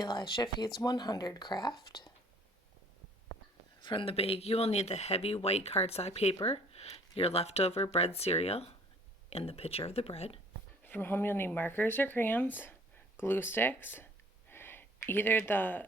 Elisha Feeds 100 craft. From the bag, you will need the heavy white cardstock paper, your leftover bread cereal, and the picture of the bread. From home, you'll need markers or crayons, glue sticks, either the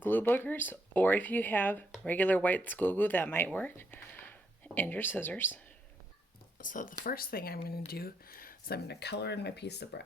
glue boogers, or if you have regular white school glue, that might work, and your scissors. So the first thing I'm going to do is I'm going to color in my piece of bread.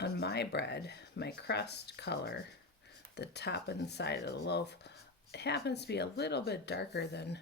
On my bread, my crust color, the top and side of the loaf, happens to be a little bit darker than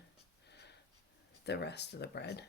the rest of the bread.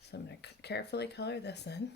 So I'm going to carefully color this in.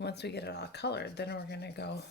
Once we get it all colored, then we're going to go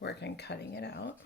work on cutting it out.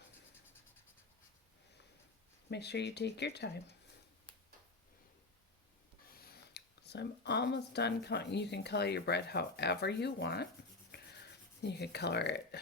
Make sure you take your time. So I'm almost done coloring. You can color your bread however you want. You could color it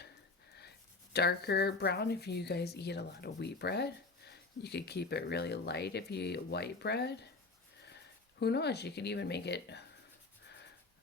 darker brown if you guys eat a lot of wheat bread. You could keep it really light if you eat white bread. Who knows, you could even make it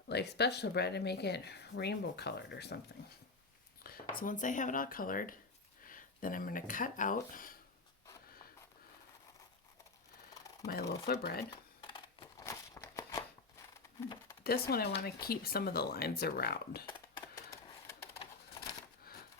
like special bread and make it rainbow colored or something. So once I have it all colored, then I'm going to cut out my loaf of bread. This one I want to keep some of the lines around.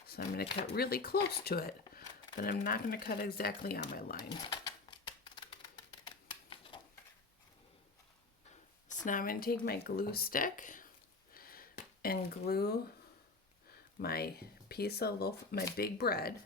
So I'm going to cut really close to it, but I'm not going to cut exactly on my line. So now I'm going to take my glue stick and glue my piece of loaf, my big bread,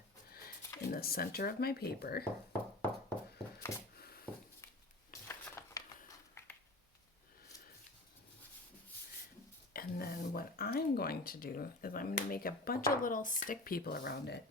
in the center of my paper. And then what I'm going to do is I'm going to make a bunch of little stick people around it.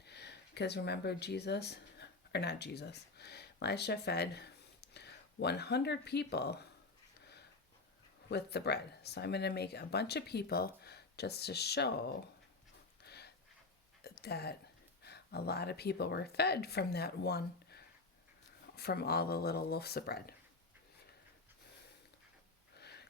Because remember Elisha fed 100 people with the bread. So I'm going to make a bunch of people just to show that a lot of people were fed from from all the little loaves of bread.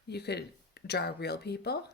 You could draw real people.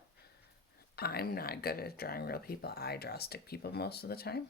I'm not good at drawing real people. I draw stick people most of the time.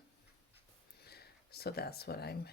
So that's what I'm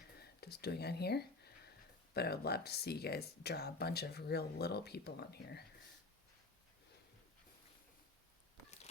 just doing on here. But I would love to see you guys draw a bunch of real little people on here.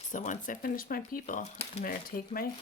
So once I finish my people, I'm going to take my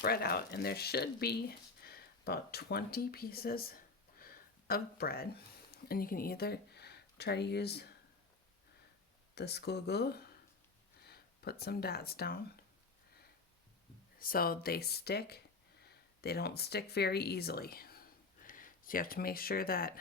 bread out, and there should be about 20 pieces of bread. And you can either try to use the school glue, put some dots down so they stick. They don't stick very easily. So you have to make sure that,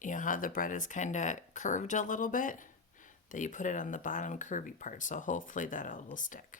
you know how the bread is kind of curved a little bit, that you put it on the bottom curvy part. So hopefully that will stick.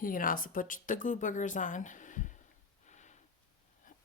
You can also put the glue boogers on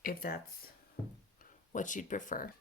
if that's what you'd prefer.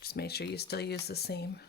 Just make sure you still use the same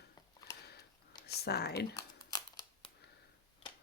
side.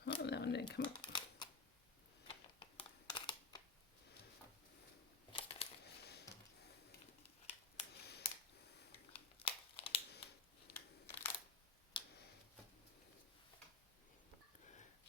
Oh, that one didn't come up.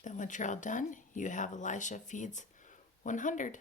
Then once you're all done, you have Elisha Feeds 100.